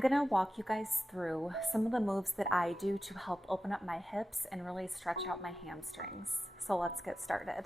I'm gonna walk you guys through some of the moves that I do to help open up my hips and really stretch out my hamstrings. So let's get started.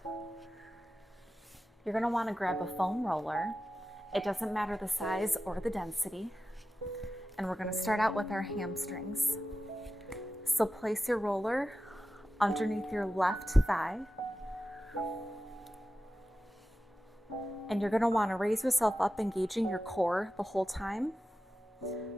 You're gonna wanna grab a foam roller. It doesn't matter the size or the density. And we're gonna start out with our hamstrings. So place your roller underneath your left thigh. And you're gonna wanna raise yourself up, engaging your core the whole time,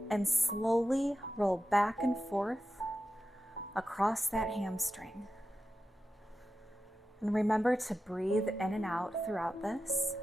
and slowly roll back and forth across that hamstring. And remember to breathe in and out throughout this.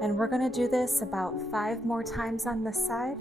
And we're gonna do this about 5 more times on this side.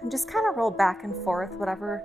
And just kind of roll back and forth, whatever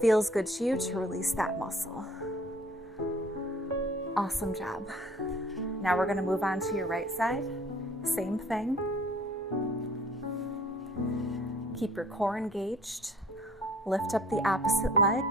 feels good to you to release that muscle. Awesome job. Now we're gonna move on to your right side. Same thing. Keep your core engaged. Lift up the opposite leg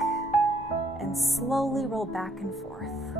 and slowly roll back and forth.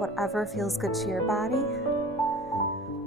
Whatever feels good to your body.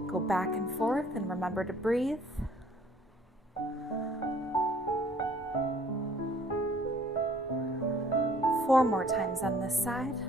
Go back and forth and remember to breathe. Four more times on this side.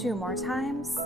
Two more times.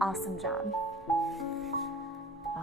Awesome job.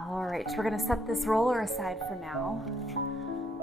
All right, we're gonna set this roller aside for now.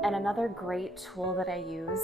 And another great tool that I use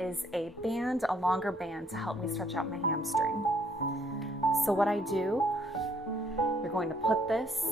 is a band, a longer band, to help me stretch out my hamstring. So what I do, you're going to put this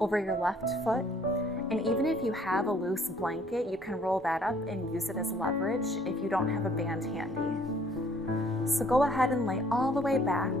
over your left foot. And even if you have a loose blanket, you can roll that up and use it as leverage if you don't have a band handy. So go ahead and lay all the way back.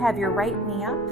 Have your right knee up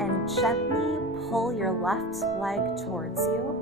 and gently pull your left leg towards you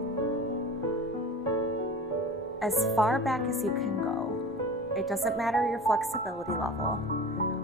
as far back as you can go. It doesn't matter your flexibility level.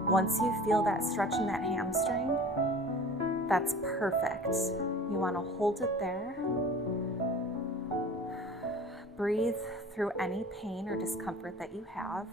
Once you feel that stretch in that hamstring, that's perfect. You want to hold it there. Breathe through any pain or discomfort that you have.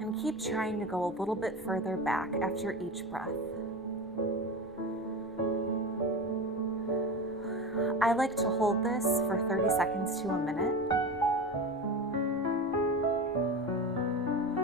And keep trying to go a little bit further back after each breath. I like to hold this for 30 seconds to a minute.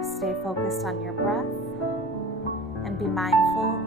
Stay focused on your breath and be mindful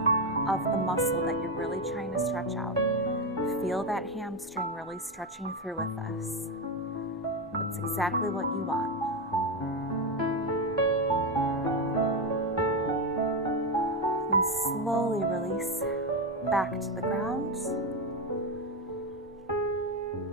of the muscle that you're really trying to stretch out. Feel that hamstring really stretching through with this. That's exactly what you want. And slowly release back to the ground.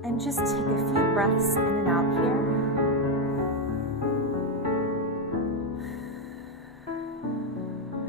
And just take a few breaths in and out here.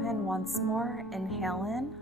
And once more, inhale in.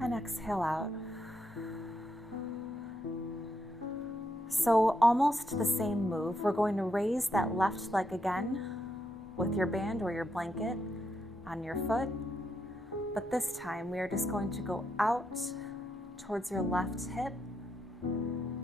And exhale out. So almost the same move. We're going to raise that left leg again with your band or your blanket on your foot. But this time we are just going to go out towards your left hip and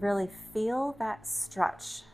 really feel that stretch.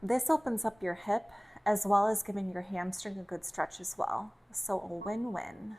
This opens up your hip as well as giving your hamstring a good stretch as well. So a win-win.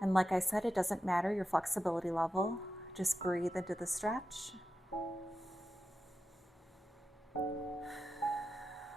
And like I said, it doesn't matter your flexibility level. Just breathe into the stretch.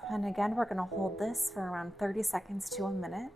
And again, we're going to hold this for around 30 seconds to a minute.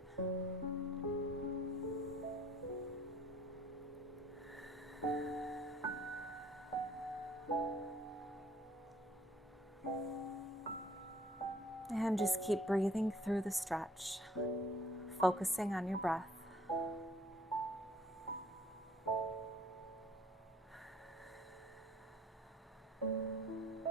And just keep breathing through the stretch, focusing on your breath.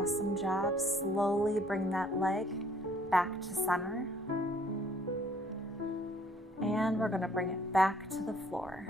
Awesome job. Slowly bring that leg back to center. And we're going to bring it back to the floor.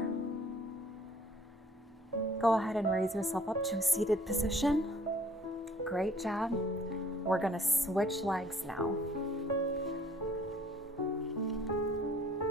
Go ahead and raise yourself up to a seated position. Great job. We're going to switch legs now.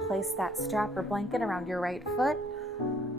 Place that strap or blanket around your right foot.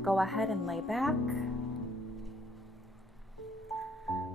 Go ahead and lay back.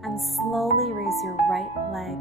And slowly raise your right leg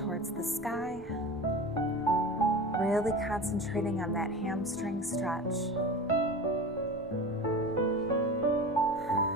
towards the sky. Really concentrating on that hamstring stretch.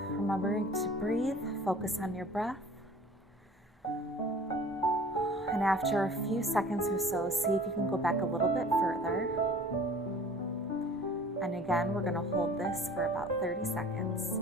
Remembering to breathe, focus on your breath. And after a few seconds or so, see if you can go back a little bit further. And again, we're going to hold this for about 30 seconds.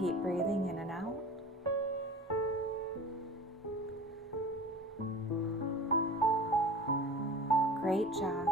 Keep breathing in and out. Great job.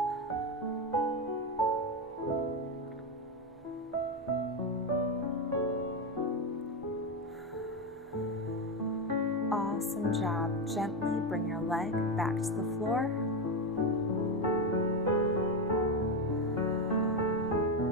Awesome job. Gently bring your leg back to the floor.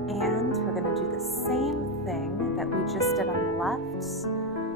And we're going to do the same thing that we just did on the left.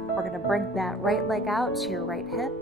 We're going to bring that right leg out to your right hip.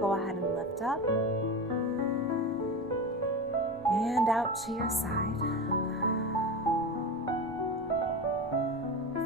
Go ahead and lift up. And out to your side.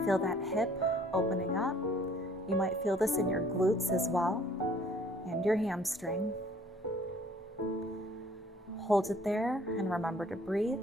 Feel that hip opening up. You might feel this in your glutes as well, and your hamstring. Hold it there and remember to breathe.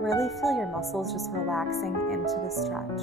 Really feel your muscles just relaxing into the stretch.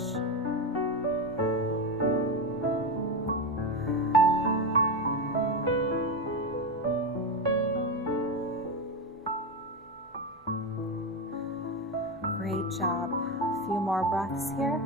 Great job. A few more breaths here.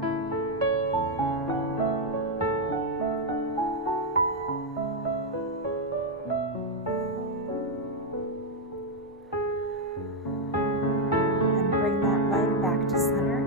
And bring that leg back to center.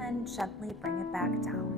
And gently bring it back down.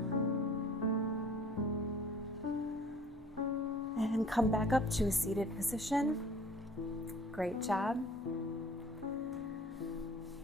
And come back up to a seated position. Great job.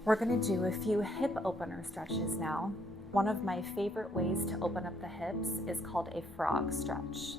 We're going to do a few hip opener stretches now. One of my favorite ways to open up the hips is called a frog stretch.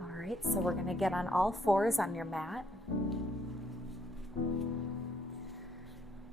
All right, so we're going to get on all fours on your mat.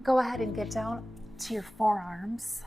Go ahead and get down to your forearms.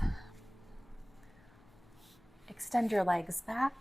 Extend your legs back.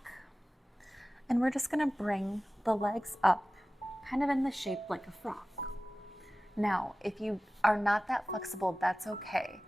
And we're just going to bring the legs up, kind of in the shape like a frog. Now, if you are not that flexible, that's okay.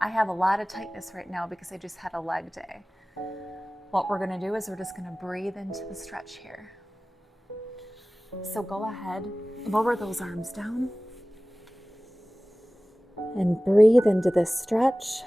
I have a lot of tightness right now because I just had a leg day. What we're gonna do is we're just gonna breathe into the stretch here. So go ahead, lower those arms down. And breathe into this stretch,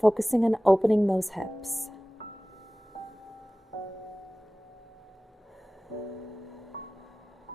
focusing on opening those hips.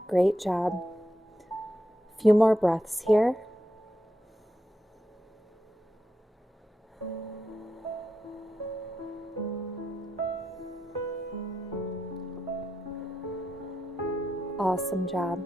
Great job. Few more breaths here. Awesome job.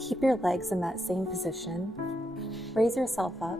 Keep your legs in that same position. Raise yourself up.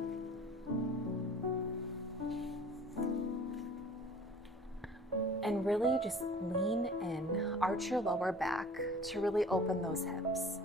And really just lean in, arch your lower back to really open those hips.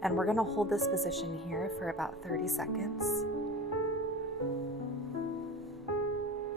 And we're going to hold this position here for about 30 seconds.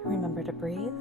Remember to breathe.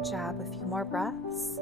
Great job. A few more breaths.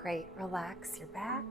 Great. Relax your back.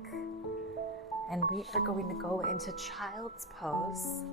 And we are going to go into child's pose.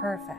Perfect.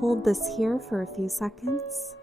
Hold this here for a few seconds.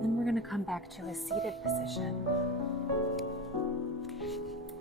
Then we're going to come back to a seated position.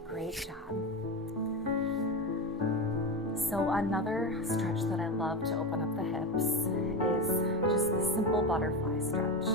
Great job. So another stretch that I love to open up the hips is just the simple butterfly stretch.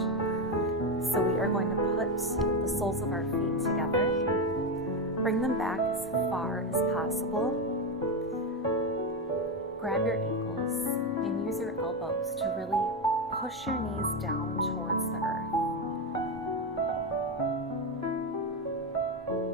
So we are going to put the soles of our feet together, bring them back as far as possible, grab your ankles and use your elbows to really push your knees down towards the earth.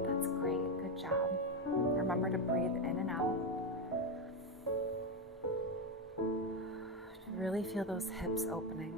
That's great, good job. Remember to breathe in and out. Really feel those hips opening.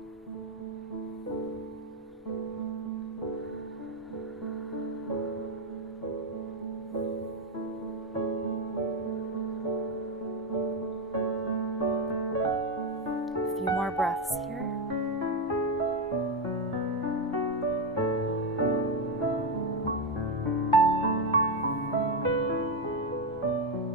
A few more breaths here.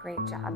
Great job.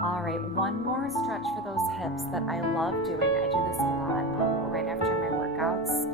All right, one more stretch for those hips that I love doing. I do this a lot right after my workouts.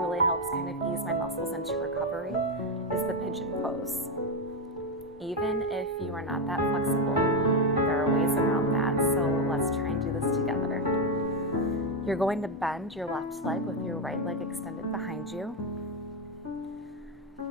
Really helps kind of ease my muscles into recovery, is the pigeon pose. Even if you are not that flexible, there are ways around that. So let's try and do this together. You're going to bend your left leg with your right leg extended behind you.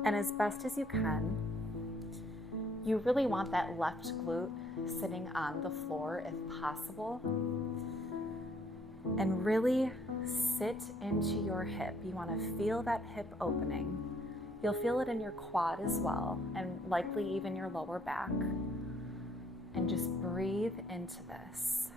And as best as you can, you really want that left glute sitting on the floor if possible. And really sit into your hip. You want to feel that hip opening. You'll feel it in your quad as well, and likely even your lower back. And just breathe into this.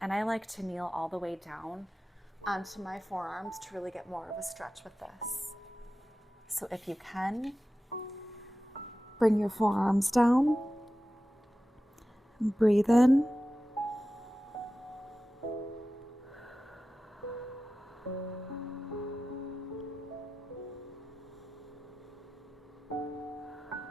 And I like to kneel all the way down onto my forearms to really get more of a stretch with this. So if you can, bring your forearms down, breathe in,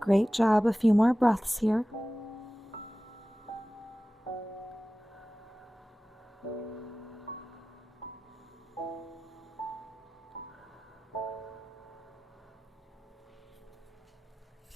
great job. A few more breaths here.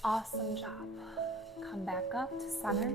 Awesome job. Come back up to center.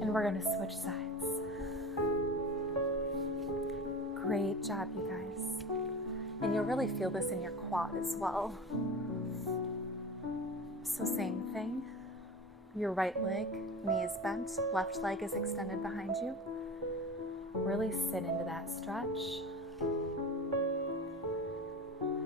And we're going to switch sides. Great job, you guys. And you'll really feel this in your quad as well. So same thing. Your right leg, knee is bent, left leg is extended behind you. Really sit into that stretch.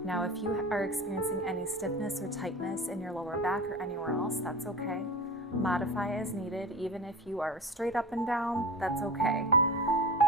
Now, if you are experiencing any stiffness or tightness in your lower back or anywhere else, that's okay. Modify as needed. Even if you are straight up and down, that's okay.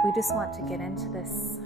We just want to get into this,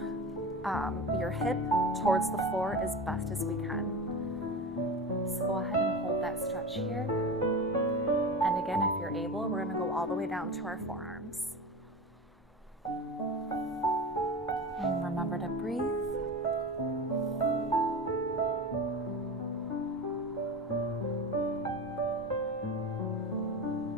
your hip towards the floor as best as we can. So go ahead and hold that stretch here. And again, if you're able, we're going to go all the way down to our forearms. And remember to breathe.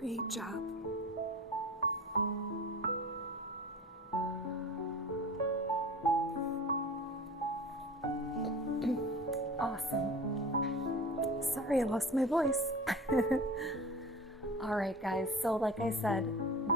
Great job. Awesome. Sorry, I lost my voice. All right, guys. So like I said,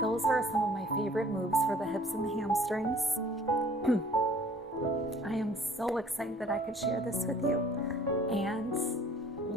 those are some of my favorite moves for the hips and the hamstrings. I am so excited that I could share this with you. And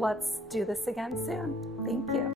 let's do this again soon. Thank you.